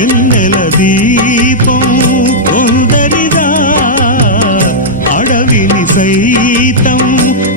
వెన్నెల దీపం కొందరిదా, అడవిని సైతం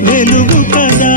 వెలుగు కదా.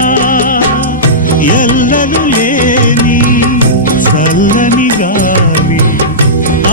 ఎల్లలు లేని చల్లని గాలి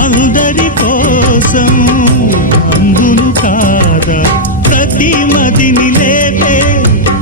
అందరి కోసం అందును కాదా. ప్రతి మదిని లేపే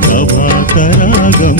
ప్రభాతరాగం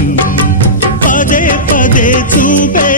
పదే పదే చూపే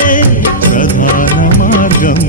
ప్రధాన మార్గం.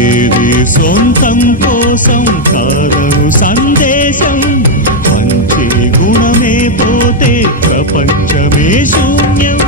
ఏది సొంతం కోసం కాదను సందేశం, మంచి గుణమే పోతే ప్రపంచమే శూన్యం.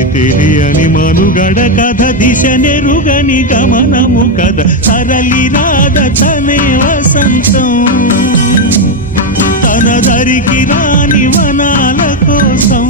ఇది తెలియని మనుగడ కథ, దిశ నెరుగని గమనము కథ, సరళి రాధ తనే వసంతం. తన దరికి రాని వనాల కోసం